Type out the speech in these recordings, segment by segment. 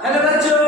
Hello बच्चों,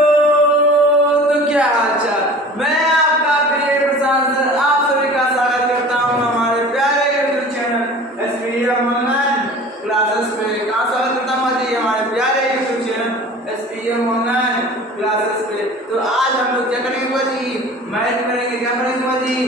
तो क्या हाल चाल। मैं आपका प्रिय प्रशांत सर आप सभी का स्वागत करता हूं हमारे प्यारे YouTube channel SPM online classes पे। कहाँ स्वागत करता हूं जी? हमारे प्यारे YouTube channel SPM online classes पे। तो आज हम लोग क्या करेंगे जी? मैथ करेंगे। क्या करेंगे जी?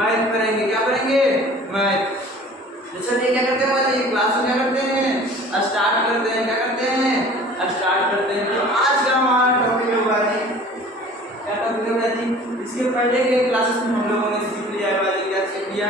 मैथ करेंगे। क्या करेंगे? मैथ। तो चलिए क्या करते हैं जी? क्लास में क्या करते हैं? स्टार्ट करते हैं। क्या करते हैं? स्टार्ट करते हैं। तो आज का हमारा टॉपिक होगा जी, क्या टॉपिक होगा जी? इसके पहले के क्लासेस में हम लोगों ने सीख लिया है जी, क्या सीख लिया?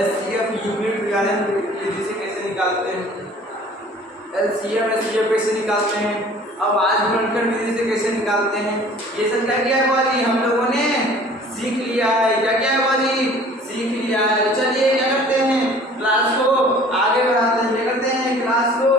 एचसीएफ यूनिट विभाजन विधि से कैसे निकालते हैं, एलसीएम एचसीएफ कैसे निकालते हैं, अब आज गुणनखंड विधि से कैसे निकालते हैं, ये सब क्या किया है जी हम लोगों ने सीख लिया है। क्या क्या है जी? सीख लिया है। चलिए क्या करते हैं, क्लास को आगे बढ़ाते हैं। क्या करते हैं? क्लास को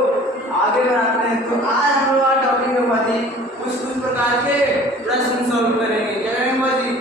आगे बढ़ाते हैं। तो आज हम लोग का टॉपिक होगा जी कुछ प्रकार के प्रश्न सॉल्व करेंगे। क्या करेंगे जी?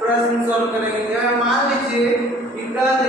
प्रश्न सॉल्व करेंगे। क्या मान लीजिए कि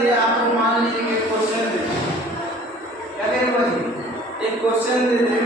आपको मान लीजिए एक क्वेश्चन दे, क्या करेंगे जी? एक क्वेश्चन दे दे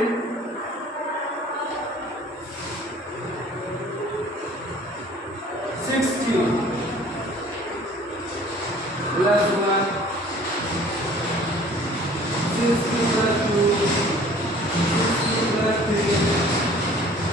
6 प्लस 1 6 प्लस 2 प्लस 3।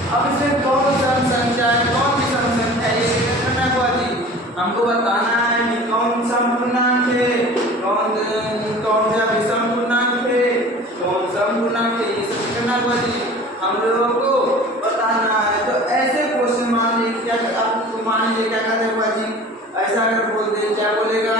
अब इसमें कौन सी संख्या है, कौन सी संख्या है, ये करना है जी हमको बताना है कि कौन सा पूर्णांक है, कौन कौन सा विषम पूर्णांक है, कौन सा पूर्णांक है, ये सब करना है जी हम लोगों को बताना है। तो ऐसे क्वेश्चन मान लीजिए, क्या आपको मान लीजिए क्या कहते हैं जी, ऐसा अगर बोल दे, क्या बोलेगा?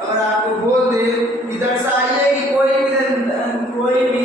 अगर आपको बोल दे कि दर्शाइए कि कोई भी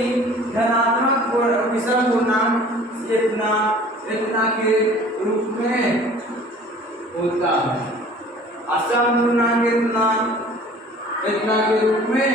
धनात्मक विषम पूर्णांक इतना इतना के रूप में होता है, असम पूर्णांक इतना के रूप में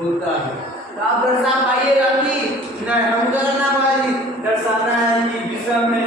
होता है। तो आप दर्शा पाइएगा कि नहीं, हम करना भाई दर्शाना है कि विषम है,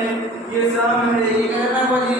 ये सम है, ये करना भाई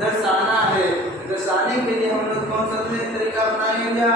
दर्शाना है। दर्शाने के लिए हम लोग कौन सा तरीका अपनाएंगे? क्या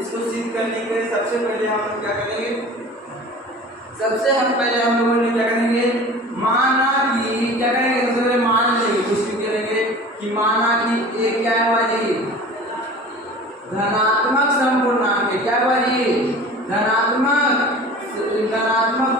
इसको सिद्ध करने के लिए सबसे पहले हम लोग क्या करेंगे? सबसे हम पहले हम लोगों ने क्या करेंगे? माना कि क्या करेंगे? सबसे पहले मान लेंगे, कुछ भी करेंगे कि माना कि ये क्या है जी? धनात्मक संपूर्णांक है। क्या हुआ जी? धनात्मक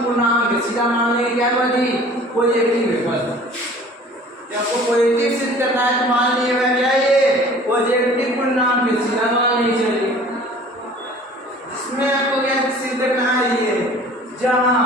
पूर्णांक। सीधा मान लेंगे क्या हुआ जी? पॉजिटिव है बस। आपको पॉजिटिव सिद्ध करना है तो मान लीजिएगा क्या ये पॉजिटिव पूर्णांक है, सीधा मान लीजिए। इसमें आपको क्या सिद्ध करना है? ये जहाँ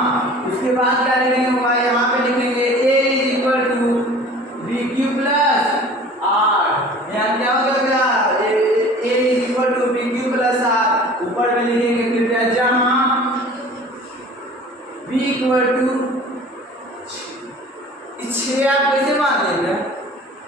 उसके बाद क्या लिखेंगे होगा? यहाँ पे लिखेंगे a equal to B Q plus R. यहाँ क्या होगा? a equal to B Q plus R. ऊपर में लिखेंगे फिर क्या? जहाँ b इक्वल टू 6। आप कैसे मान लेंगे?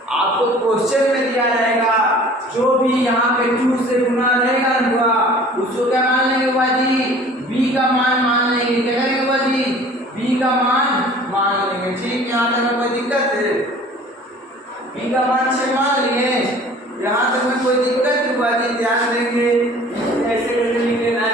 आपको क्वेश्चन में दिया रहेगा जो भी यहाँ पे 2 से गुना रहेगा हुआ उसको क्या मान लेंगे हुआ जी? b का मान लेंगे। क्या करेंगे हुआ जी? b का मान लेंगे। ठीक, यहाँ तक कोई दिक्कत है? b का मान 6 मान लिए, यहाँ तक में कोई दिक्कत हुआ जी? ध्यान देंगे ऐसे करके लिख लेना है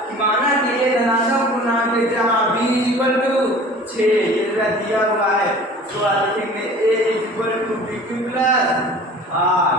कि माना कि ये धनात्मक पूर्णांक है जहाँ b इक्वल टू 6 ये दिया हुआ है। तो आप लिखेंगे a equal to B Q plus R.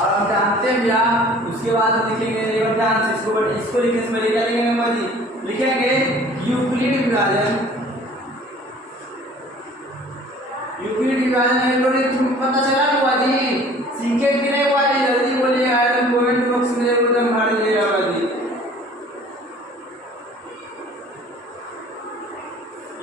और हम जानते हैं भैया उसके बाद लिखेंगे ध्यान से इसको लिखने से पहले क्या लिखेंगे जी? लिखेंगे यूक्लिड विभाजन। यूक्लिड विभाजन एल्गोरिथम पता चला हुआ जी? सीखे कि नहीं हुआ जी? जल्दी बोलिए, आइटम कमेंट बॉक्स में एकदम भर दीजिएगा जी।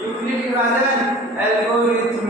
यूक्लिड विभाजन एल्गोरिथम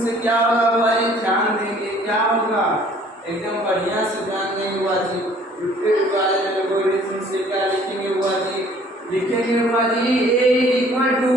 से क्या होगा भाई? ध्यान देंगे क्या होगा, एकदम बढ़िया से ध्यान देंगे हुआ जी। यूक्लिड विभाजन एल्गोरिथम से क्या लिखेंगे हुआ जी? लिखेंगे हुआ जी a इक्वल टू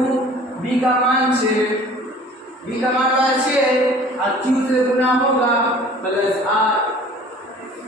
b का मान 6, b का मान 6 और q से गुना होगा प्लस r।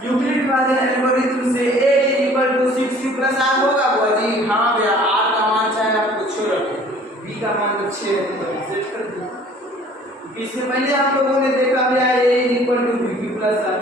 यूक्लिड विभाजन एल्गोरिथम से a equal to 6q plus r होगा हुआ जी? हाँ भैया, r का मान चाहे आप कुछ रखें, b का मान तो 6 है तो सेट कर दो। इससे पहले आप लोगों ने देखा भैया a equal to b plus r,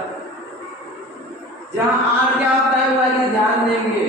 जहाँ r क्या होता है भाई? ध्यान देंगे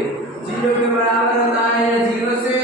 0 के बराबर होता है या 0 से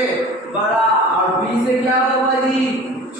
बड़ा और अब बी से क्या होगा जी,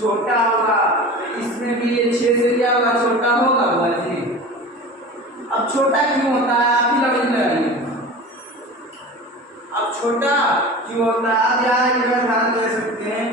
छोटा होगा, इसमें भी ये 6 से क्या होगा, छोटा होगा जी। अब छोटा क्यों होता है, आप ही लगा लगाइए। अब छोटा क्यों होता है, अब यहाँ एक बार ध्यान दे सकते हैं,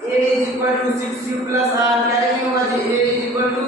a is equal to 6q plus r, क्या लिखेंगे जी, a is equal to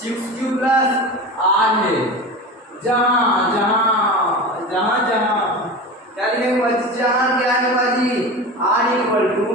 6q plus r है, जहाँ जहाँ जहाँ जहाँ क्या लिखेंगे जी, जहाँ क्या है जी, r इक्वल टू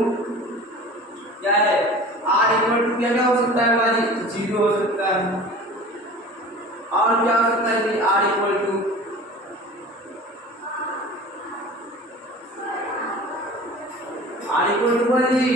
क्या है, r इक्वल टू क्या हो सकता है बाजी, 0 हो सकता है, और क्या हो सकता है जी, r इक्वल टू बाजी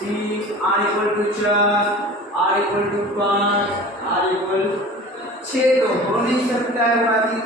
3, r equal to 4, r equal to 5, r equal 6 तो हो नहीं सकता है बाजी,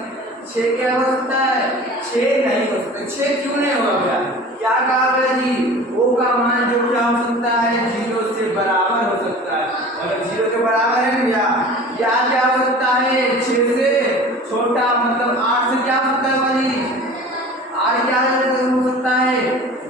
6 क्या हो सकता है, 6 नहीं हो सकता, 6 क्यों नहीं होगा भैया, क्या कहा गया जी, o का मान जो क्या हो सकता है, 0 से बराबर हो सकता है, अगर 0 के बराबर है भैया, या क्या हो सकता है 6 से छोटा, मतलब 8 से क्या हो सकता है भाई, r क्या हो सकता है,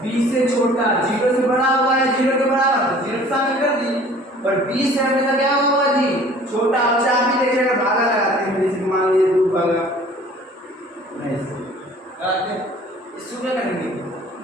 20 से छोटा, 0 से बड़ा हुआ है, 0 के बराबर, 0 शामिल कर दी, पर 20 है हमेशा क्या होगा जी, छोटा, और आप भी देखिएगा भागा लगाते हैं, जैसे मान लीजिए 2 भागा नहीं लगाते हैं, इसको क्या करेंगे,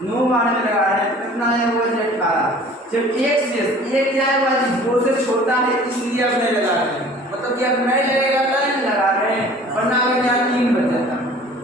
9 बार में लगा रहे हैं, कितना है वो है 18, जब 1 से 1 क्या है भाई, 2 से छोटा है, इसलिए अब नहीं लगा रहे हैं, मतलब कि अब नहीं लगेगा, नहीं लगा रहे हैं, वरना अगर यहाँ 3 बच जाता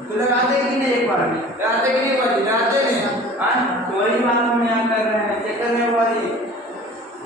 तो लगाते कि नहीं, एक बार में लगाते कि नहीं भाई, लगाते नहीं, हाँ तो वही बात हम यहाँ कर रहे हैं, क्या कर रहे हैं भाई,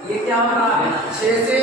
ये क्या होगा, 6 से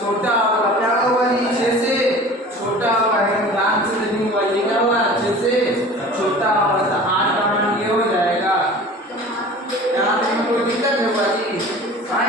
छोटा होगा, क्या होगा जी, 6 से छोटा होगा, ध्यान से देखिएगा, ये क्या होगा, 6 से छोटा होगा, तो 8 का मान ये हो जाएगा, यहाँ पे कोई दिक्कत है भाई, हाँ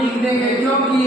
लिख देंगे, क्योंकि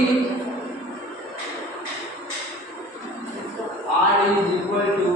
r इज इक्वल टू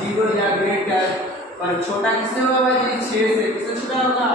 0 या ग्रेटर, पर छोटा किससे होगा भाई, 6 से, किससे छोटा होगा,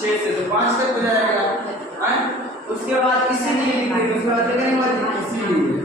6 से, तो 5 तक हो जाएगा, हैं, उसके बाद इसीलिए लिखेंगे, उसके बाद लिखेंगे भाई इसीलिए,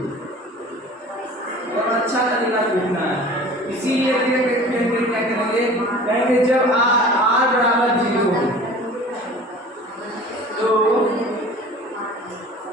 और अच्छा तरीका लिखना है, इसीलिए फिर क्या करेंगे, कहेंगे जब r बराबर 0 हो, तो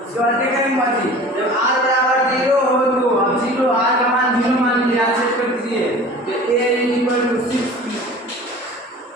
उसके बाद क्या करेंगे भाई, जब r बराबर 0 हो, तो हम 0 r का मान 0 मान लिया, सेट कर दीजिए, a इक्वल टू 6,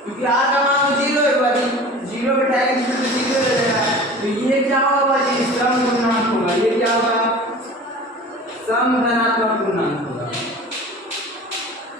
क्योंकि r का मान 0 है भाई, 0 पे टाइम इसमें तो 0 लगेगा, तो ये क्या होगा भाई, सम पूर्णांक होगा, ये क्या होगा, सम धनात्मक पूर्णांक होगा,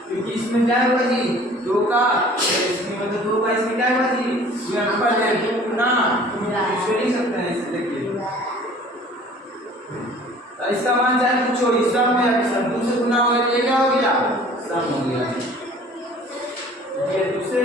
क्योंकि इसमें क्या होगा जी, 2 का, इसमें मतलब 2 का, इसमें क्या होगा जी, गुणनफल है, 2 गुना, इसको लिख सकते हैं, इसे देखिए, तो इसका मान चाहे पूछो, सम हो या सम, 2 से गुना हो गया, ये क्या हो गया, सम हो गया, ये 2 से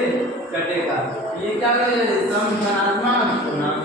कटेगा, ये क्या करेगा, सम धनात्मक पूर्णांक,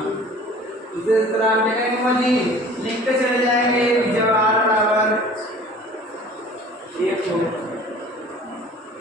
इसे इस तरह हम क्या करेंगे, लिखते चले जाएंगे, जब r बराबर 1 हो,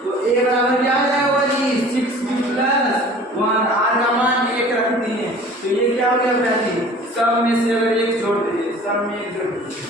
तो a बराबर क्या हो जाएगा जी, 6q प्लस 1, r का मान 1 रख दिए, तो ये क्या हो गया भाई, सम में से अगर 1 जोड़ दीजिए, सम में 1 जोड़ दीजिए,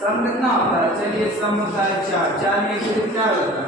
सम कितना होता है, चलिए सम होता है 4, 4 में 1 से क्या होता है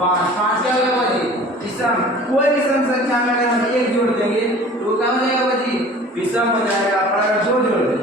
5, 5 क्या होगा जी, विषम, कोई भी सम संख्या में अगर हम 1 जोड़ देंगे तो क्या हो जाएगा जी, विषम हो जाएगा, और अगर 2 जोड़ दें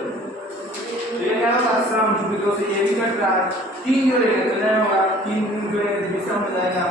तो ये क्या होगा, सम, क्योंकि 2 से ये भी कट रहा है, 3 जोड़ेंगे तो नहीं होगा, 3 जोड़ेंगे तो विषम हो जाएगा,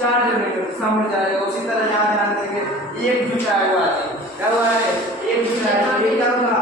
4 जोड़ेंगे तो सम हो जाएगा, उसी तरह यहाँ ध्यान देंगे, 1 जुटा हुआ है, क्या हुआ है, 1 जुटा है, तो ये क्या होगा,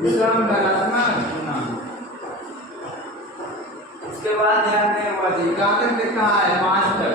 विषम धनात्मक पूर्णांक, उसके बाद ध्यान देंगे, कहाँ तक देखा है, 5 तक,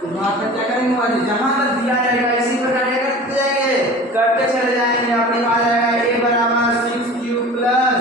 तो वहाँ तक क्या करेंगे भाई, जहाँ तक दिया जाएगा इसी प्रकार करते जाएंगे, करते चले जाएंगे, अपनी आ जाएगा a बराबर 6q प्लस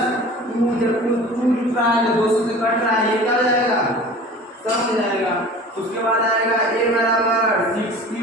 2, जब 2 लिख रहा है तो 2 से कट रहा है, ये क्या हो जाएगा, सम हो जाएगा, उसके बाद आएगा a बराबर 6q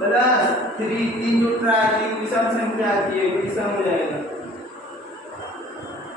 प्लस 3, 3 जुट रहा है, 3 विषम संख्या आती है, विषम हो जाएगा,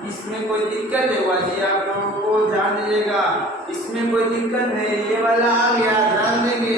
इसमें कोई दिक्कत है बाजी, आप लोगों को ध्यान दीजिएगा, इसमें कोई दिक्कत नहीं, ये वाला आ गया, ध्यान देंगे,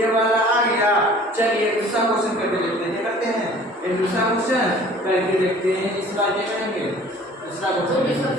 ये वाला आ गया, चलिए दूसरा क्वेश्चन करके देखते हैं, क्या करते हैं, एक दूसरा क्वेश्चन करके देखते हैं, इस बार क्या करेंगे, दूसरा क्वेश्चन,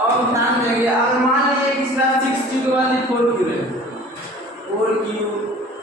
अब ध्यान देंगे, अब मान लीजिए कि इसका 60 के बाद 4 क्यू है, 4 क्यू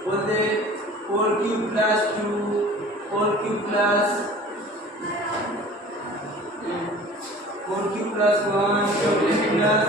बोलते 4 Q plus 2 4 Q plus 1 plus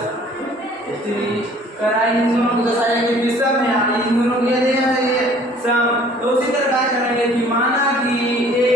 3 करा इन दोनों को दर्शाया कि विषम है, इन दोनों के लिए सम। तो उसी तरह क्या करेंगे कि माना कि ए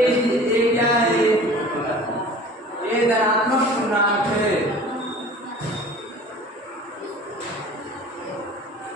क्या है, ए धनात्मक पूर्णांक है,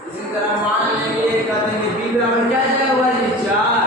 इसी तरह मान लेंगे कर देंगे बी बराबर क्या दिया हुआ है 4,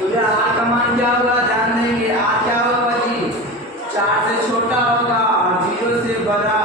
तो क्या आर का मान क्या होगा, ध्यान देंगे आर क्या होगा जी 4 से छोटा होगा और 0 से बड़ा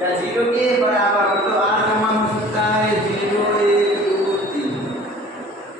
या 0 के बराबर, तो आर का मान हो सकता है 0 1 2 3,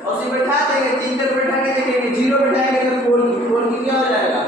और उसे बैठा देंगे 3 तक बैठा के देखेंगे, 0 बैठाएंगे तो 4 की क्या हो जाएगा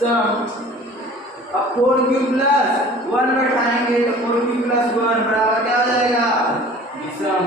सम। अब 4 क्यू प्लस 1 बैठाएंगे तो 4 क्यू प्लस 1 बराबर क्या हो जाएगा विषम।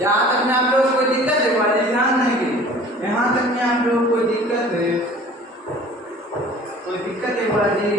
यहाँ तक में आप लोगों को कोई दिक्कत है, वाले ध्यान देंगे, यहाँ तक में आप लोगों को कोई दिक्कत है, कोई दिक्कत है बुआ जी?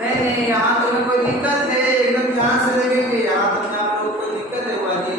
नहीं, यहाँ तक में कोई दिक्कत है, एकदम ध्यान से देखेंगे, यहाँ तक में आप लोगों को कोई दिक्कत है बुआ जी?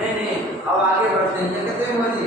नहीं, अब आगे बढ़ते हैं, क्या कहते हैं बुआ जी,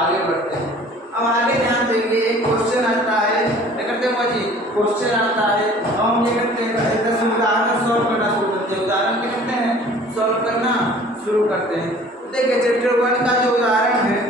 आगे बढ़ते हैं। अब आगे ध्यान देंगे, एक क्वेश्चन आता है, क्या करते हैं बुआ जी, क्वेश्चन आता है, और हम ये करते हैं ऐसा उदाहरण सॉल्व करना शुरू करते हैं, उदाहरण क्या करते हैं सॉल्व करना शुरू करते हैं। देखिए चैप्टर 1 का जो उदाहरण है,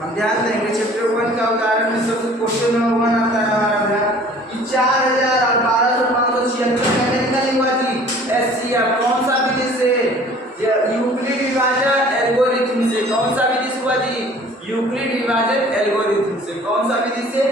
हम ध्यान देंगे चैप्टर 1 का उदाहरण में सबसे क्वेश्चन नंबर 1 आता है हमारा भैया कि 4000 और 12576 कैसे निकालेंगे जी एचसीएफ, कौन सा विधि से, यूक्लिड विभाजन एल्गोरिथम से, कौन सा विधि से हुआ जी यूक्लिड विभाजन एल्गोरिथम से, कौन सा विधि से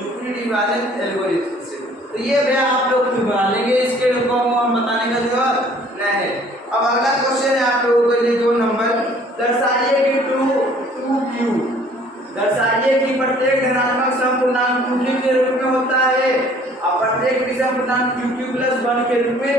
यूक्लिड विभाजन एल्गोरिथम से। तो ये भैया आप लोग खुद बना लेंगे, इसके को बताने का जवाब नहीं है। अब अगला क्वेश्चन है आप लोगों के लिए 2 नंबर, दर्शाइए कि 2q, दर्शाइए कि प्रत्येक धनात्मक समपूर्णांक 2q के रूप में होता है और प्रत्येक विषम पूर्णांक q प्लस 1 के रूप में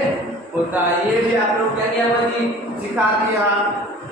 होता है। ये भी आप लोग क्या किया बनी सिखा दिया,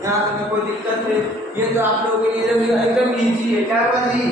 यहाँ तक कोई दिक्कत है, ये तो आप लोगों के लिए एकदम इजी है, क्या बनी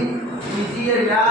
इजी है भैया।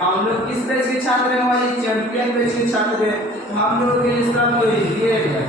हम लोग किस बैच के छात्र हैं वाली चैंपियन बैच के छात्र हैं, तो हम लोगों के लिए सब कोई इजी है भैया,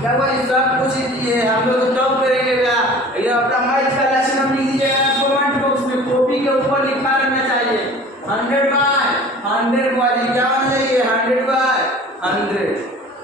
क्या हुआ सब कुछ इजी है, हम लोग तो टॉप करेंगे भैया। ये अपना मैथ का लेसन हम लिख दीजिएगा कमेंट बॉक्स में, कॉपी के ऊपर लिखा रहना चाहिए 100 बाय 100 वाली क्या होना चाहिए 100 बाय 100।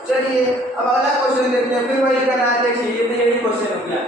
चलिए अब अगला क्वेश्चन देखते हैं, फिर वही करना है, देखिए ये तो यही क्वेश्चन हो गया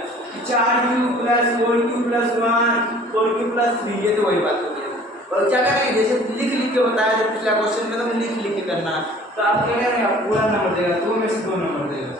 4q plus 4q plus 1 4q plus 3, ये तो वही बात हो गई। और क्या करेंगे जैसे लिख के बताया जब पिछला क्वेश्चन में, तो लिख के करना, तो आप क्या करेंगे पूरा नंबर देगा, 2 में से 2 नंबर देगा,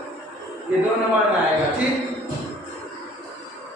ये 2 नंबर में आएगा, ठीक।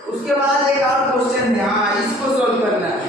उसके बाद एक और क्वेश्चन है, हाँ इसको सोल्व करना है,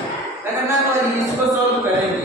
क्या करना है इसको सोल्व करेंगे,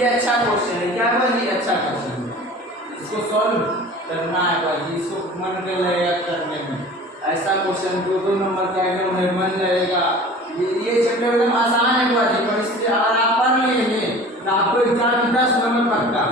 ये अच्छा क्वेश्चन है, क्या भाई अच्छा क्वेश्चन है, इसको सोल्व करना है भाई, इसको मन कर लगेगा करने में, ऐसा क्वेश्चन 2 नंबर का एकदम है, मन लगेगा। ये चैप्टर एकदम आसान है भाई, पर इससे अगर आप पढ़ लेंगे तो आपको एग्जाम में 10 नंबर पक्का,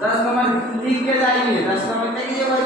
10 नंबर लिख के जाइए, 10 नंबर क्या कीजिए भाई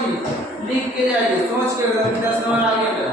लिख के जाइए, सोच के 10 नंबर आगे का,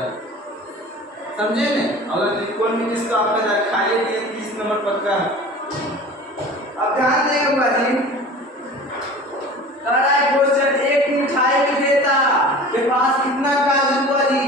समझे ने। अगर त्रिकोण में जिसको आपका खाली दिए 30 नंबर पक्का। अब ध्यान देंगे भाई, कर रहा है क्वेश्चन, एक मिठाई विक्रेता के पास कितना काजू हुआ जी,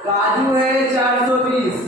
काजू है 420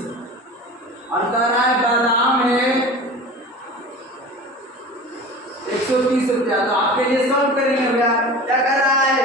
और कर रहा है बादाम है 130 रुपया, तो आपके लिए सॉल्व करेंगे भैया, क्या कर रहा है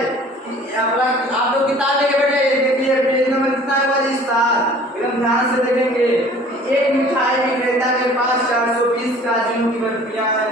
आप लोग किताब लेके बैठे, देखिए पेज नंबर कितना है भाई 7, एकदम ध्यान से देखेंगे कि एक मिठाई विक्रेता के पास 420 काजू की बर्फियां हैं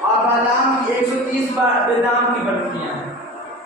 और बादाम की 130 बादाम की बर्फियां हैं,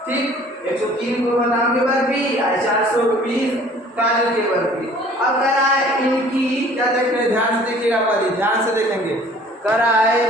ठीक, 103 को बादाम की बर्फी और 420 काजू की बर्फी। अब कह रहा है इनकी क्या देख रहे, ध्यान से देखिएगा भाई, ध्यान से देखेंगे, कह रहा है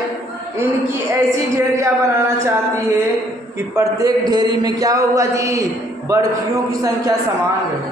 इनकी ऐसी ढेरियां बनाना चाहती है कि प्रत्येक ढेरी में क्या होगा जी बर्फियों की संख्या समान रहे,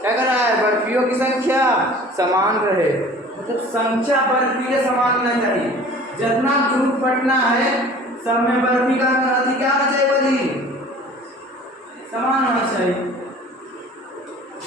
क्या कर रहा है बर्फियों की संख्या समान रहे, मतलब संख्या बर्फी के समान होना चाहिए, जितना ग्रुप बढ़ना है सब में बर्फी का अधिक क्या होना चाहिए जी समान होना चाहिए।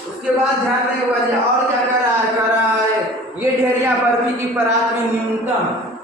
उसके बाद ध्यान देंगे बच्चे और क्या कर रहा है ये ढेरिया बर्फी की परात में न्यूनतम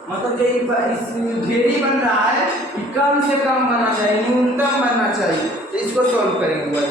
मतलब इस ढेरी बन रहा है कि कम से कम बनना चाहिए, न्यूनतम बनना चाहिए। तो इसको सॉल्व करेंगे भाई,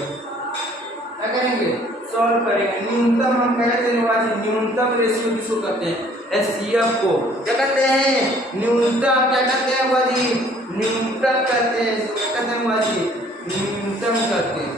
क्या करेंगे सॉल्व करेंगे। न्यूनतम हम कहते हैं भाई, न्यूनतम रेशियो किसको कहते हैं एचसीएफ को क्या कहते हैं न्यूनतम, क्या कहते हैं भाई न्यूनतम कहते हैं, क्या कहते हैं भाई न्यूनतम कहते हैं।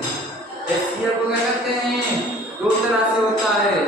एचसीएफ को क्या कहते हैं दो तरह से होता है,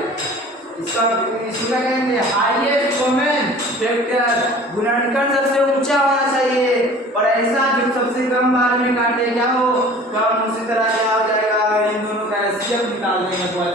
इसका इसमें कहेंगे हाईएस्ट कॉमन फैक्टर, गुणनखंड सबसे ऊंचा होना चाहिए और ऐसा जो सबसे कम बार में काटे क्या हो कम, उसी तरह क्या हो जाएगा इन दोनों का एचसीएफ निकाल देंगे भाई,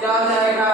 क्या हो जाएगा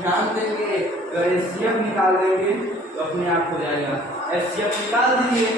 ध्यान देंगे एचसीएफ निकाल देंगे तो अपने आप हो जाएगा। एचसीएफ निकाल दीजिए,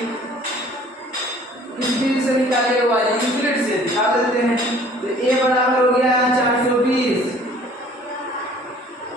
किस चीज से निकालेगा भाई यूक्लिड से निकाल देते हैं। तो ए बराबर हो गया 420,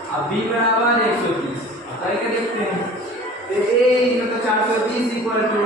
अब बी बराबर 120, करके देखते हैं। तो ए मतलब 420 इक्वल टू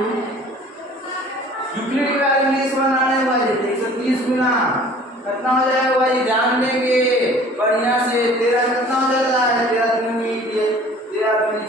यूक्लिड का इंग्लिश बनाने वाले 130 गुना कितना हो जाएगा भाई ध्यान देंगे बढ़िया से। 13 कितना हो जाता है 13 3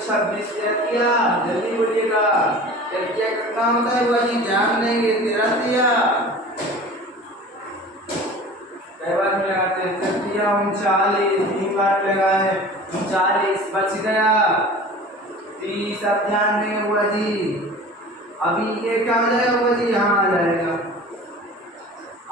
26 किया जल्दी बोलिएगा क्या कितना होता है भाई ध्यान देंगे 13 दिया कई बार में लगाते हैं 39 तीन बार लगाए 39 बच गया 30। अब ध्यान देंगे बुआ जी अभी ये क्या हो जाएगा बुआ जी यहाँ आ जाएगा।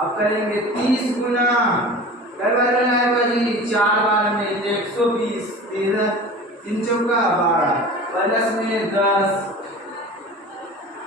अब करेंगे 30 गुना कई बार लगाए बुआ जी 4 बार में 120 13 3 चौका 12 प्लस में 10।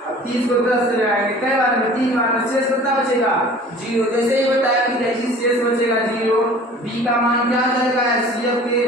अब 30 को 10 से लगाएंगे कई बार में 3 बार में शेष कितना बचेगा 0। जैसे ही बताया कि जैसे शेष बचेगा 0 बी का मान क्या आ जाएगा एचसीएफ के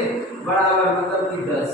बराबर मतलब कि 10।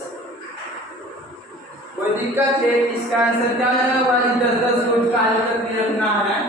कोई दिक्कत है इसका आंसर क्या आ जाएगा भाई 10 को इसका आंसर रखना है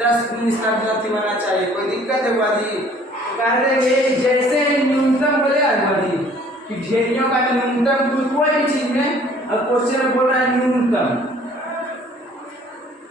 10 गुण इसका आंसर बनना चाहिए। कोई दिक्कत है भाई कह रहे हैं जैसे न्यूनतम बोलेगा भाई कि ढेरियों का न्यूनतम कोई भी चीज में अब क्वेश्चन बोल रहा है न्यूनतम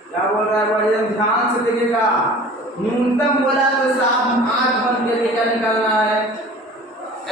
क्या बोल रहा है भाई ध्यान से देखिएगा। न्यूनतम बोला तो साफ आंख बंद करके क्या निकालना है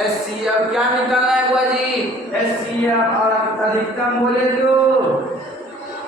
एचसीएफ क्या निकालना है बुआ जी एचसीएफ। और अधिकतम बोले तो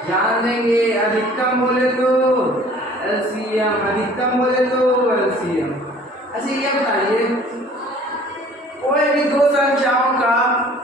ध्यान देंगे अधिकतम बोले तो एलसीएम, अधिकतम बोले तो एलसीएम। अच्छा ये बताइए कोई भी दो संख्याओं का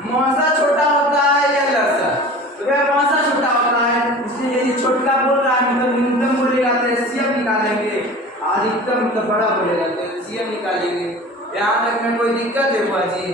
मौसा छोटा होता है या लसा तो वह मौसा छोटा होता है इसलिए यदि छोटा बोल रहा है मतलब न्यूनतम बोलेगा तो एचसीएफ निकालेंगे, अधिकतम मतलब बड़ा बोलेगा तो एलसीएम निकालेंगे। यहाँ तक में कोई दिक्कत है बुआ जी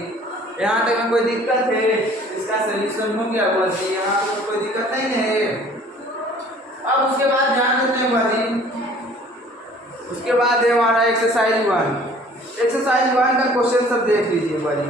यहाँ तक में कोई दिक्कत है इसका सलूशन हो गया बुआ जी यहाँ तक कोई दिक्कत नहीं है। अब उसके बाद ध्यान देते हैं बुआ जी उसके बाद है हमारा एक्सरसाइज 1 का क्वेश्चन सब देख लीजिए बुआ जी।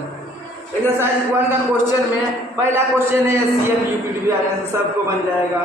एक्सरसाइज 1 का क्वेश्चन में पहला क्वेश्चन है एचसीएफ यूक्लिड भी आने से सबको बन जाएगा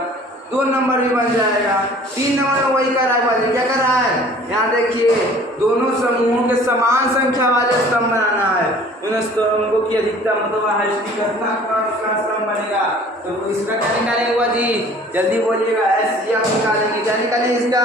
2 नंबर भी बन जाएगा 3 नंबर में वही कर रहा है भाई क्या कर रहा है यहाँ देखिए दोनों समूहों के समान संख्या वाले स्तंभ बनाना है। उन स्तंभों की अधिकतम मतलब हाइट कितना उसका स्तंभ बनेगा तो इसका क्या निकालेंगे बुआ जी जल्दी बोलिएगा एचसीएफ निकालेंगे। क्या निकालेंगे इसका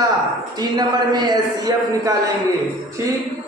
3 नंबर में एचसीएफ निकालेंगे ठीक।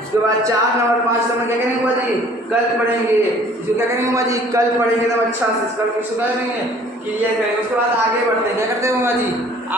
उसके बाद 4 नंबर 5 नंबर क्या करेंगे बुआ जी कल पढ़ेंगे जो क्या करेंगे बुआ जी कल पढ़ेंगे तब अच्छा से कल को सुधार देंगे क्लियर करेंगे। उसके बाद आगे बढ़ते हैं क्या करते हैं बुआ जी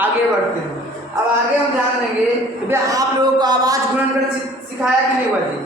आगे बढ़ते हैं। अब आगे हम ध्यान देंगे भैया आप लोगों को आवाज गुणनखंड सिखाया कि नहीं बुआ जी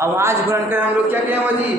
आवाज गुणनखंड हम लोग क्या किए बुआ जी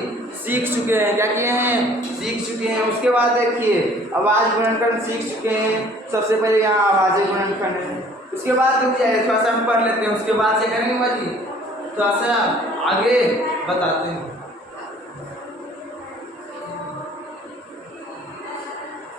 सीख चुके हैं क्या किए हैं सीख चुके हैं। उसके बाद देखिए आवाज गुणनखंड सीख चुके हैं सबसे पहले यहाँ आवाज गुणनखंड है। उसके बाद थोड़ा सा हम पढ़ लेते हैं उसके बाद से करेंगे बुआ जी थोड़ा सा आगे बताते हैं।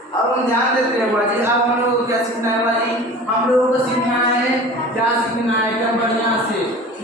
अब हम ध्यान देते हैं बाजी अब हम लोगों को क्या सीखना है बाजी हम लोगों को सीखना है क्या सीखना है एकदम बढ़िया से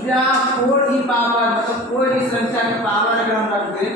या कोई भी पावर मतलब कोई भी संख्या के पावर अगर हम रख दें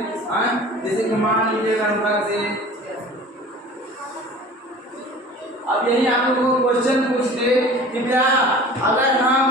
जैसे कि मान लीजिएगा हम रख दें। अब यही आप लोगों को क्वेश्चन पूछते कि भैया अगर हम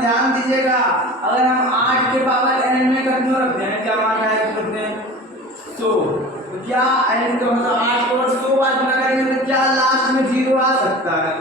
ध्यान दीजिएगा अगर हम 8 के पावर n में कितना रखते हैं क्या मान रखते हैं 100 तो क्या n का मतलब 8 को 100 बार गुना करेंगे तो क्या लास्ट में 0 आ सकता है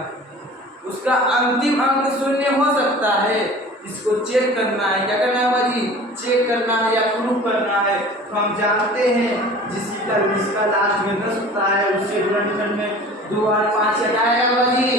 उसका अंतिम अंक शून्य हो सकता है। इसको चेक करना है, क्या करना है बाजी, चेक करना है या प्रूफ करना है। तो हम जानते हैं जिसका लास्ट में 10 होता है उससे गुणनखंड में 2 और 5 आएगा बाजी,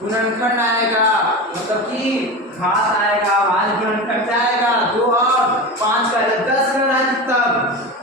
गुणनखंड आएगा, मतलब कि घात आएगा, भाज्य गुणनखंड क्या आएगा, 2 और 5 का 10 में रहा तब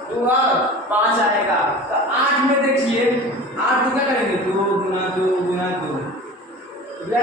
2 और 5 आएगा। तो 8 में देखिए 8 को क्या करेंगे, 2 गुना 2 गुना 2,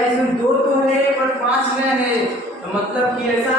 इसमें 2 तो है पर 5 में है, तो मतलब कि ऐसा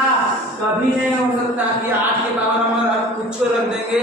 कभी नहीं हो सकता कि 8 के पावर हमारा कुछ रख देंगे,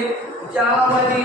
क्या होगा जी,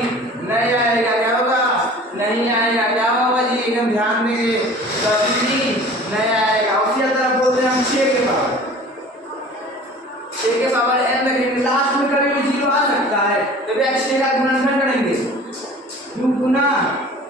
नहीं आएगा, क्या होगा, नहीं आएगा, क्या होगा जी, एकदम ध्यान देंगे, कभी भी नहीं आएगा। उसी तरह बोलते हैं हम 6 के पावर n रखेंगे, लास्ट में कभी भी 0 आ सकता है, तो भैया 6 का गुणनखंड करेंगे 2 गुना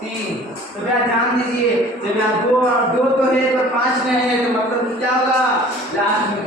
3, तो भैया ध्यान दीजिए, जब यहाँ 2 और 2 तो है पर 5 में है, तो मतलब क्या होगा, लास्ट में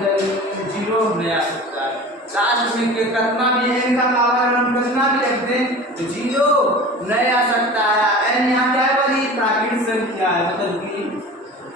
0 नहीं आ सकता है। लास्ट में कितना भी n का पावर हम कितना भी रख दें तो 0 नहीं आ सकता है। n यहाँ क्या है भाई, प्राकृतिक संख्या है, मतलब कि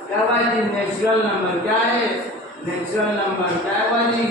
क्या भाई, नेचुरल नंबर, क्या है, नेचुरल नंबर, क्या है भाई,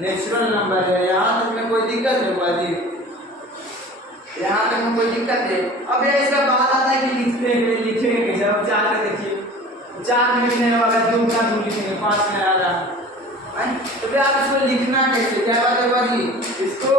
नेचुरल नंबर है। यहाँ तक में कोई दिक्कत है भाई, यहाँ तक में कोई दिक्कत है। अब ये इसका बात आता है कि लिखेंगे कैसे, अब 4 का देखिए, 4 में भी नहीं होगा, 2 गुना 2 लिखेंगे, 5 में आ रहा है, तो फिर आप इसको लिखना कैसे, क्या बात है बाजी, इसको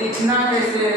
लिखना कैसे,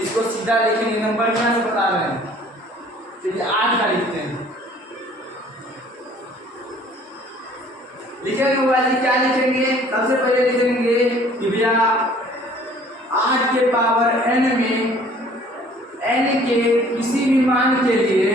इसको सीधा लिखेंगे, नंबर क्या से बता रहे हैं, चलिए 8 का लिखते हैं, लिखेंगे बाजी, क्या लिखेंगे, सबसे पहले लिखेंगे कि भैया 8 के पावर n में n के किसी भी मान के लिए,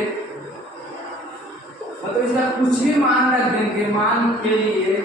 मतलब इसका कुछ भी मान रख देंगे, मान के लिए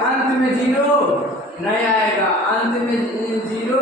अंत में 0 नहीं आएगा, अंत में 0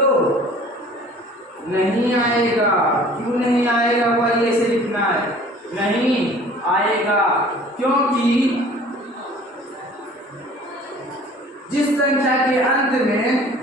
नहीं आएगा, क्यों नहीं आएगा भाई, ऐसे लिखना है, नहीं आएगा क्योंकि जिस संख्या के अंत में,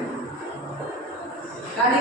ध्यान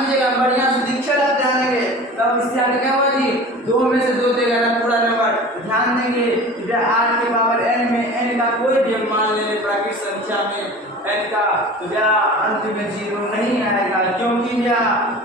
दीजिएगा, बढ़िया से दीक्षा ध्यान देंगे, तब इससे आगे क्या होगा जी, 2 में से 2 देगा ना पूरा नंबर, ध्यान देंगे 8 के पावर n में n का कोई भी मान ले प्राकृतिक संख्या में n का, तो भैया अंत में 0 नहीं आएगा, क्योंकि भैया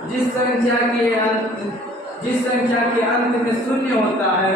जिस संख्या के अंत में शून्य होता है,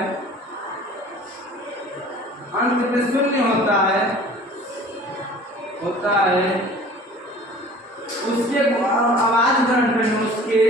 अंत में शून्य होता है उसके आवाज गुणनखंड में, उसके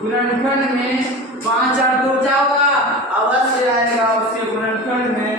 गुणनखंड में 5 और 2 क्या होगा, अवश्य आएगा, उसके गुणनखंड में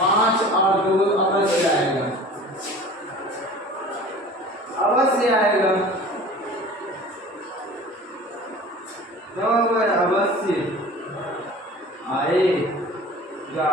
5 और 2 अवश्य आएगा, अवश्य आएगा, अवश्य आएगा।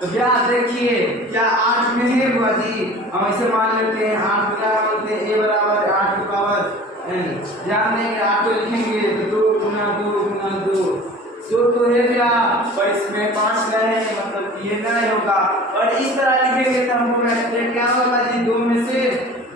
तो क्या देखिए, क्या 8 में है बुआ जी, हम इसे मान लेते हैं 8 क्या मानते हैं, a बराबर 8 की पावर n, ध्यान देंगे 8 को लिखेंगे तो 2 गुना 2 गुना 2, 2 तो है क्या, पर इसमें 5 नहीं है, मतलब ये नहीं होगा, और इस तरह लिखेंगे तो हमको क्या होगा जी, 2 में से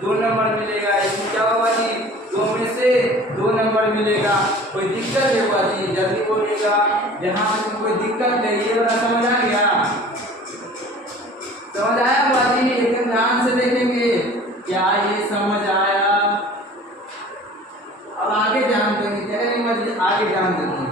2 नंबर मिलेगा, इसमें क्या होगा जी, 2 में से 2 नंबर मिलेगा। कोई दिक्कत है बुआ जी, जल्दी बोलिएगा, यहाँ पर कोई दिक्कत नहीं, ये वाला समझ आ गया, समझ आया बाजी, एकदम ध्यान से देखेंगे, क्या ये समझ आया, अब आगे ध्यान देंगे, क्या करेंगे बाजी, आगे ध्यान देंगे,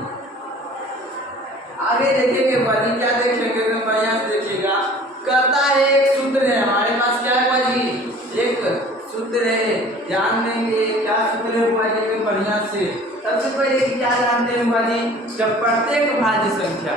आगे देखेंगे बाजी, क्या देखेंगे, एकदम बढ़िया से देखिएगा, करता है एक सूत्र है हमारे पास, क्या है बाजी, एक सूत्र है, ध्यान देंगे क्या सूत्र है बाजी, एकदम बढ़िया से। सबसे पहले क्या जानते हैं बाजी, जब प्रत्येक भाज्य संख्या,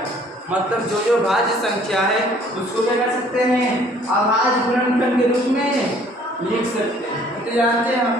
मतलब जो भाज्य संख्या है उसको क्या कर सकते हैं, अभाज्य गुणनखंड के रूप में लिख सकते हैं, तो जानते हैं हम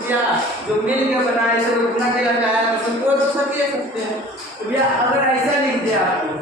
क्या, जो मिल के बनाए से गुना किया गया है तो सबको तो सब लिख सकते हैं। तो भैया अगर ऐसा लिख दे, आपको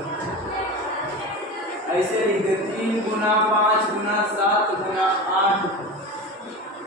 ऐसे लिख दे 3 गुना 5 गुना 7 गुना 8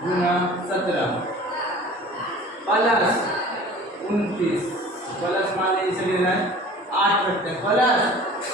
गुना 17 प्लस 29, प्लस मान लीजिए इसे लेना है 8 रखते हैं, प्लस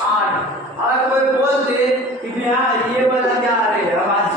8, और कोई बोल दे कि भैया ये वाला क्या आ रहा है, आवाज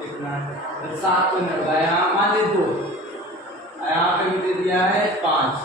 लिखना है तो 7 को न लगाया, यहाँ मान लीजिए 2, यहाँ क्या है 5।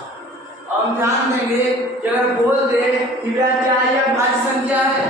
अब हम ध्यान देंगे कि अगर बोल दे कि वह क्या है, यह भाज्य संख्या है,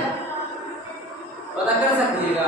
पता कर सकिएगा?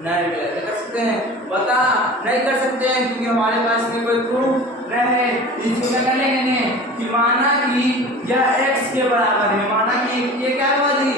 नहीं कर सकते हैं, पता नहीं कर सकते हैं क्योंकि हमारे पास में कोई प्रूफ नहीं है। इसको क्या कर लेंगे कि माना कि यह x के बराबर है, माना कि ये क्या हुआ जी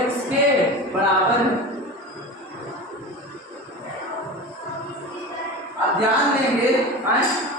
x के बराबर है। अब ध्यान देंगे,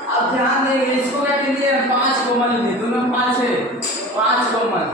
अब ध्यान देंगे इसको क्या के लिए 5 कॉमन लिए, दोनों 5 है, 5 कॉमन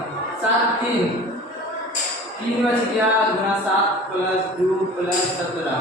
7 3 बच गया, गुना 7 प्लस 2 प्लस 17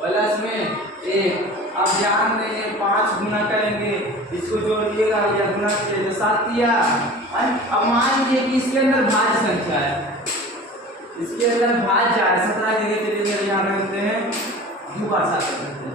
प्लस में 1। अब ध्यान देंगे 5 गुना करेंगे, इसको जोड़िएगा या गुना कीजिए 7 दिया। अब मान लीजिए कि इसके अंदर भाज्य संख्या है, इसके अंदर भाज्य है 17 जगह के लिए यहाँ रखते हैं 2 बार 7 करते हैं।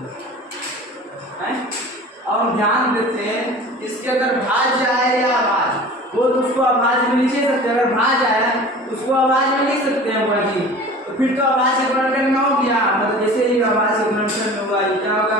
अब हम ध्यान देते हैं इसके अंदर भाज्य आए या अभाज्य, वो तो उसको अभाज्य में लिख सकते हैं, अगर भाज्य आया उसको अभाज्य में लिख सकते हैं हुआ जी, तो फिर तो अभाज्य से गुणन करना हो गया, मतलब जैसे ही अभाज्य से गुणन करना हुआ ये क्या होगा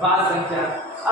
भाज्य संख्या।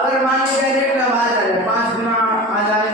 अगर मान लीजिए डायरेक्ट अभाज्य आ जाए 5 गुना आ जाए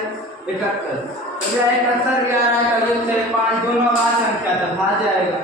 71, तो यह 71 भी आ रहा है 5 दोनों अभाज्य संख्या था भाज्य आएगा।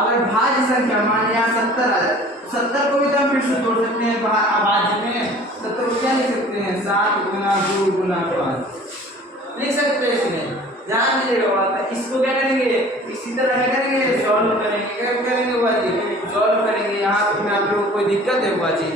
अगर भाज्य संख्या मान लिया 70 आ जाए, 70 को भी तो हम फिर से जोड़ सकते हैं अभाज्य में, 70 को क्या लिख सकते हैं 7 गुना 2 गुना 5 लिख सकते हैं इसमें। ध्यान दीजिएगा, इसको क्या करेंगे इसी तरह क्या करेंगे सॉल्व करेंगे, क्या करेंगे बुआ जी सॉल्व करेंगे। यहाँ तो मैं आप लोगों को कोई दिक्कत है बुआ जी।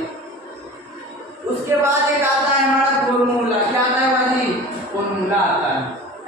उसके बाद एक आता है हमारा फॉर्मूला, क्या आता है बुआ जी फॉर्मूला आता है,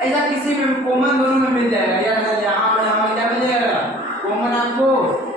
ऐसा किसी भी कॉमन दोनों में मिल जाएगा, यार यहाँ पर हमें क्या मिल जाएगा कॉमन आपको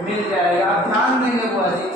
मिल जाएगा। आप ध्यान देंगे बुआ जी।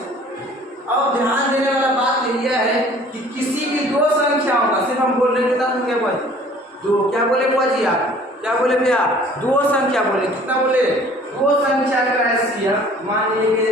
अब ध्यान देने वाला बात यह है कि किसी भी दो संख्याओं का, सिर्फ हम बोल रहे थे क्या बुआ जी दो, क्या बोले बुआ जी आप क्या बोले भैया दो संख्या बोले, कितना बोले दो संख्या का एचसीएफ, मान लीजिए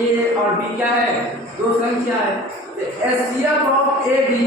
ए और बी क्या है दो संख्या है, एचसीएफ ऑफ ए बी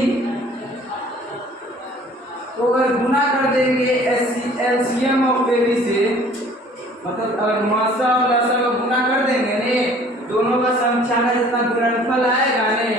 तो अगर गुना कर देंगे एलसीएम ऑफ ए बी से, मतलब अगर मासा और लसा का गुना कर देंगे ने दोनों का संख्या का जितना गुणनफल आएगा ने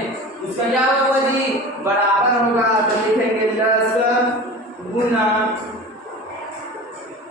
उसका क्या होगा जी बराबर होगा, तो लिखेंगे लस गुना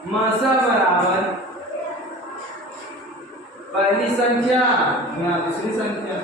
मासा बराबर पहली संख्या गुना दूसरी संख्या।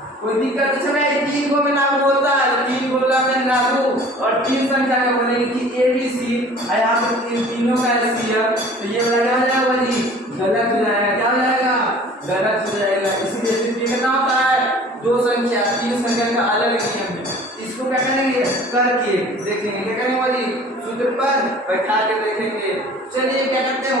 कोई दिक्कत अच्छा मैं 3 को मैं नाम बोलता है 3 को मैं नाम और 3 संख्या का बोलेंगे कि ए बी सी, यहाँ पर तीनों का एचसीएफ, तो ये वाला क्या हो जाएगा जी गलत हो जाएगा, क्या हो जाएगा गलत हो जाएगा। इसलिए सिर्फ कितना होता है दो संख्या 3 संख्या का अलग नियम है। इसको क्या करेंगे करके देखेंगे, क्या करेंगे जी सूत्र पर बैठा के देखेंगे। चलिए क्या करते हैं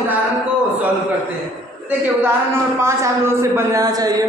उदाहरण को सॉल्व करते हैं। तो देखिए उदाहरण नंबर 5 आप लोगों से बन जाना चाहिए।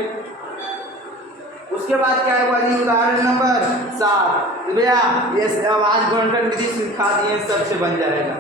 उसके बाद क्या है जी उदाहरण नंबर 7, भैया ये आवाज गुणनफल विधि सिखा दिए सबसे बन जाएगा,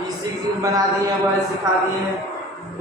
ये बना दिए वह सिखा दिए।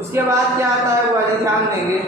उसके बाद क्या आता है वो ध्यान देंगे।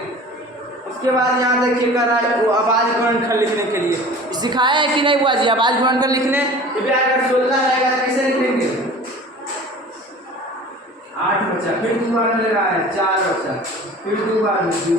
उसके बाद यहाँ देखिए कर रहा है वो आवाज गुणनफल लिखने के लिए सिखाया है कि नहीं हुआ जी आवाज गुणनफल लिखने, अगर 16 रहेगा तो कैसे लिखेंगे 8 बचा, फिर 2 बार मिल रहा है 4 बचा, फिर 2 बार 2,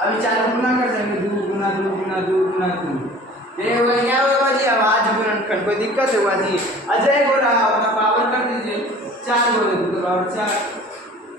अभी 4 गुना कर देंगे 2 गुना 2 गुना 2 गुना 2, ये होगा क्या होगा जी आवाज गुणनफल। कोई दिक्कत है जी अजय को रहा अपना पावर कर दीजिए 4 बोले 2 के पावर 4,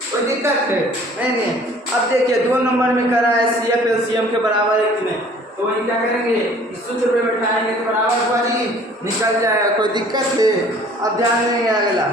कोई दिक्कत है नहीं। अब देखिए 2 नंबर में करा है सीएफ एलसीएम के बराबर है कि नहीं, तो वही क्या करेंगे इस सूत्र पे बैठाएंगे तो बराबर हुआ जी निकल जाएगा, कोई दिक्कत है। अब ध्यान देंगे अगला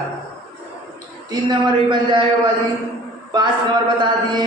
3 नंबर भी बन जाएगा हुआ जी, 5 नंबर बता दिए,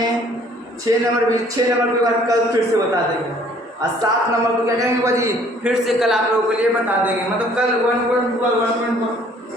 6 नंबर भी 6 नंबर के बाद कल फिर से बता देंगे, और 7 नंबर को क्या करेंगे हुआ जी फिर से कल आप लोगों के लिए बता देंगे। मतलब कल 1.2 और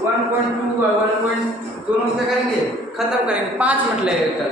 1.2 और 1. दोनों क्या करेंगे खत्म करेंगे, 5 मिनट लगेगा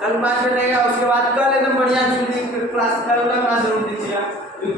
कल 5 मिनट लगेगा। उसके बाद कल एकदम बढ़िया क्लास कल का क्लास जरूर दीजिएगा,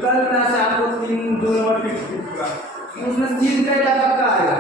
कल क्लास आपको 2 नंबर फिक्स होगा, उसमें सीध का इलाका का आएगा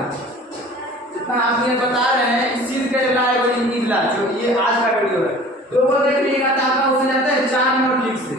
जितना आप ये बता रहे हैं सीध का इलाका है निकला जो ये आज का वीडियो है, 2 को देख लीजिएगा तो आपका हो जाता है 4 नंबर फिक्स है,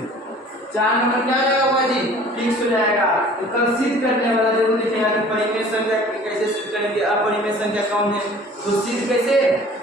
4 नंबर क्या हो जाएगा जी फिक्स हो जाएगा। तो कल सिद्ध करने वाला जरूर लिखेगा कि परिमेय संख्या कैसे सिद्ध करेंगे, अपरिमेय संख्या कौन है तो सिद्ध कैसे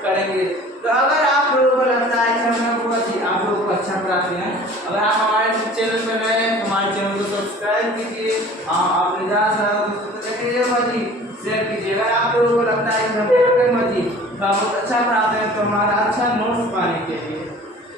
करेंगे। तो अगर आप लोगों को लगता है कि हम लोग आप लोगों को अच्छा पढ़ाते हैं, अगर आप हमारे चैनल पर नए हैं हमारे चैनल को सब्सक्राइब कीजिए। हाँ आपने जहाँ सारा दोस्तों को देखिए मजी शेयर कीजिए। अगर आप लोगों को लगता है कि हम करते मजी तो आप बहुत अच्छा पढ़ाते हैं तो हमारा अच्छा नोट्स पाने के लिए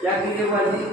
क्या कीजिए मजी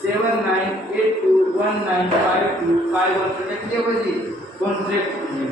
7982195251 पर देखिए मजी कॉन्टैक्ट कीजिए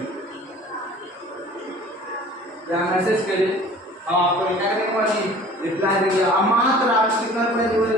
या मैसेज करिए। हम आपको क्या करेंगे मजी रिप्लाई देंगे। मात्र आप कितना रुपये जोड़े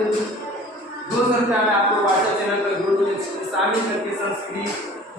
200 रुपया में आपको व्हाट्सएप चैनल पर गुरुकुल शामिल करके संस्कृत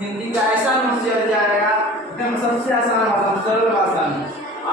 हिंदी का ऐसा नोट दिया जाएगा एकदम सबसे आसान भाषा सरल भाषा में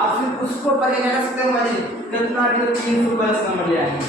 आप सिर्फ उसको पढ़ के कर सकते हैं मजी कितना भी तो 300 प्लस नंबर ले आएंगे।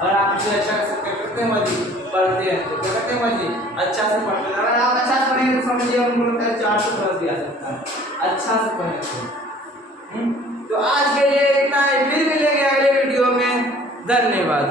और आप इसे अच्छा कर सकते हैं मजी पढ़ते हैं तो क्या करते हैं मजी अच्छा से पढ़ते हैं। अगर आप अच्छा से पढ़ेंगे तो समझिए उनको लगता है 400 प्लस भी आ सकता है अच्छा से पढ़ेंगे। तो आज के लिए इतना ही, फिर मिलेंगे अगले वीडियो में। धन्यवाद।